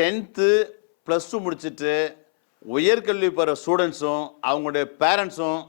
10th +2 முடிச்சுட்டு உயர்கல்வி பெற ஸ்டூடெண்ட்ஸும் அவங்களுடைய பேரண்ட்ஸும்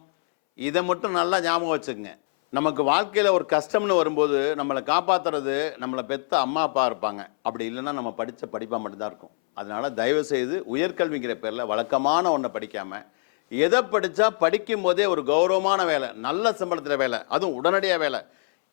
இதை மட்டும் நல்லா ஞாபகம் வச்சுக்கோங்க. நமக்கு வாழ்க்கையில் ஒரு கஷ்டம்னு வரும்போது நம்மளை காப்பாற்றுறது நம்மளை பெற்ற அம்மா அப்பா இருப்பாங்க. அப்படி இல்லைன்னா நம்ம படித்த படிப்பாக மட்டும்தான் இருக்கும். அதனால் தயவுசெய்து உயர்கல்விங்கிற பேரில் வழக்கமான ஒன்றை படிக்காமல் எதை படித்தா படிக்கும் போதே ஒரு கௌரவமான வேலை, நல்ல சம்பளத்தில் வேலை, அதுவும் உடனடியாக வேலை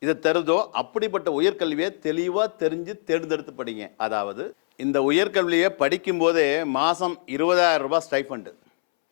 இதை தருதோ அப்படிப்பட்ட உயர்கல்வியை தெளிவாக தெரிஞ்சு தேர்ந்தெடுத்து படிங்க. அதாவது இந்த உயர்கல்வியை படிக்கும் போதே மாதம் 20,000 ரூபாய் ஸ்டைஃபண்டு,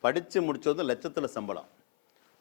படித்து முடிச்சது லட்சத்தில் சம்பளம்.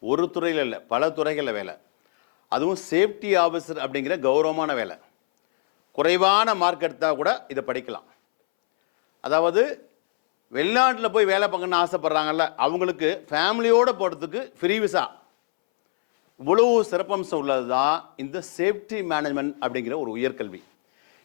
ஒரு துறையில் இல்லை, பல துறைகளில் வேலை, அதுவும் சேஃப்டி ஆஃபீஸர் அப்படிங்கிற கௌரவமான வேலை. குறைவான மார்க் எடுத்தால் கூட இதை படிக்கலாம். அதாவது வெளிநாட்டில் போய் வேலை பார்க்கணுன்னு ஆசைப்படுறாங்கல்ல, அவங்களுக்கு ஃபேமிலியோடு போகிறதுக்கு ஃப்ரீ விசா. இவ்வளவு சிறப்பம்சம் உள்ளது தான் இந்த சேஃப்டி மேனேஜ்மெண்ட் அப்படிங்கிற ஒரு உயர்கல்வி.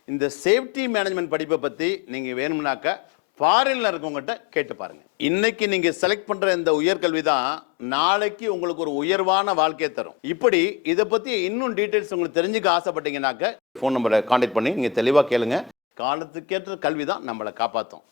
இந்த சேஃப்டி மேனேஜ்மெண்ட் படிப்பை பற்றி நீங்கள் வேணும்னாக்க ஃபாரினில் இருக்கவங்ககிட்ட கேட்டு பாருங்கள். இன்னைக்கு நீங்கள் செலக்ட் பண்ணுற இந்த உயர்கல்வி தான் நாளைக்கு உங்களுக்கு ஒரு உயர்வான வாழ்க்கையை தரும். இப்படி இதை பற்றி இன்னும் டீட்டெயில்ஸ் உங்களுக்கு தெரிஞ்சுக்க ஆசைப்பட்டீங்கன்னாக்க ஃபோன் நம்பரை கான்டாக்ட் பண்ணி நீங்கள் தெளிவாக கேளுங்க. காலத்துக்கேற்ற கல்வி தான் நம்மளை காப்பாற்றும்.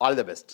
All the best.